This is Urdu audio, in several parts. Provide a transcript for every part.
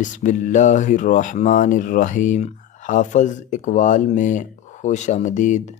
بسم اللہ الرحمن الرحیم۔ حافظ اقبال میں خوش آمدید۔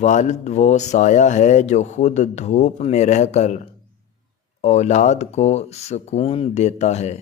والد وہ سایہ ہے جو خود دھوپ میں رہ کر اولاد کو سکون دیتا ہے۔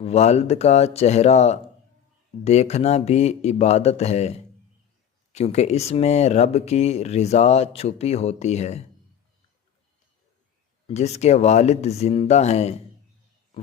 والد کا چہرہ دیکھنا بھی عبادت ہے، کیونکہ اس میں رب کی رضا چھپی ہوتی ہے۔ جس کے والد زندہ ہیں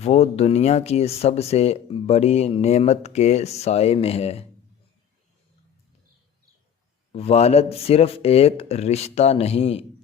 وہ دنیا کی سب سے بڑی نعمت کے سائے میں ہے۔ والد صرف ایک رشتہ نہیں،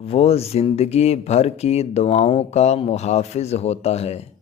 وہ زندگی بھر کی دعاؤں کا محافظ ہوتا ہے۔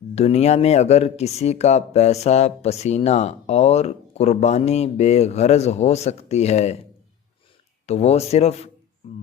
دنیا میں اگر کسی کا پیسہ، پسینہ اور قربانی بے غرض ہو سکتی ہے تو وہ صرف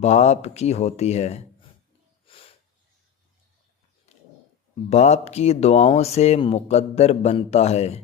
باپ کی ہوتی ہے۔ باپ کی دعاؤں سے مقدر بنتا ہے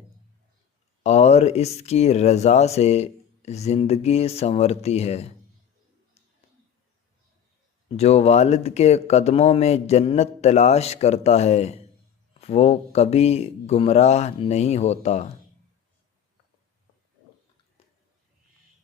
اور اس کی رضا سے زندگی سنورتی ہے۔ جو والد کے قدموں میں جنت تلاش کرتا ہے وہ کبھی گمراہ نہیں ہوتا۔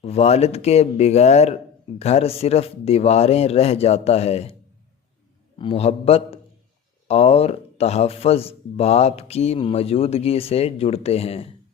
والد کے بغیر گھر صرف دیواریں رہ جاتا ہے۔ محبت اور تحفظ باپ کی موجودگی سے جڑتے ہیں۔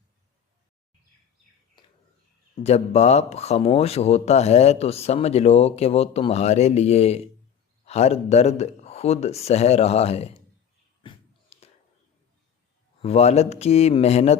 جب باپ خاموش ہوتا ہے تو سمجھ لو کہ وہ تمہارے لیے ہر درد خود سہ رہا ہے۔ والد کی محنت،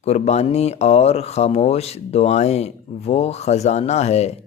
قربانی اور خاموش دعائیں وہ خزانہ ہے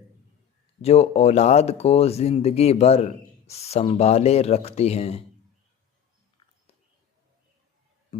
جو اولاد کو زندگی بھر سنبھالے رکھتی ہیں۔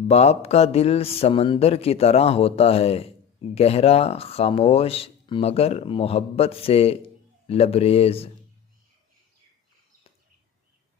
باپ کا دل سمندر کی طرح ہوتا ہے، گہرا، خاموش مگر محبت سے لبریز۔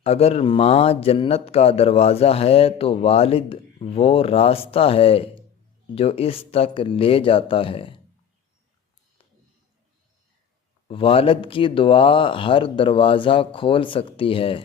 اگر ماں جنت کا دروازہ ہے تو والد وہ راستہ ہے جو اس تک لے جاتا ہے۔ والد کی دعا ہر دروازہ کھول سکتی ہے،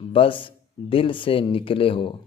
بس دل سے نکلے ہو۔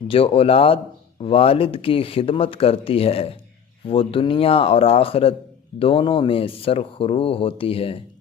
جو اولاد والد کی خدمت کرتی ہے وہ دنیا اور آخرت دونوں میں سرخرو ہوتی ہے۔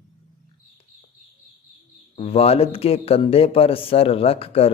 والد کے کندھے پر سر رکھ کر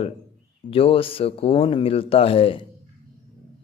جو سکون ملتا ہے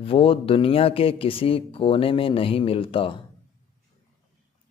وہ دنیا کے کسی کونے میں نہیں ملتا۔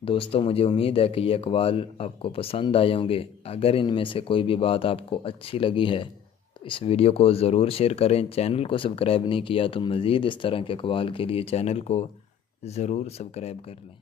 دوستو، مجھے امید ہے کہ یہ اقوال آپ کو پسند آئے ہوں گے۔ اگر ان میں سے کوئی بھی بات آپ کو اچھی لگی ہے تو اس ویڈیو کو ضرور شیئر کریں۔ چینل کو سبسکرائب نہیں کیا تو مزید اس طرح کے اقوال کے لیے چینل کو ضرور سبسکرائب کر لیں۔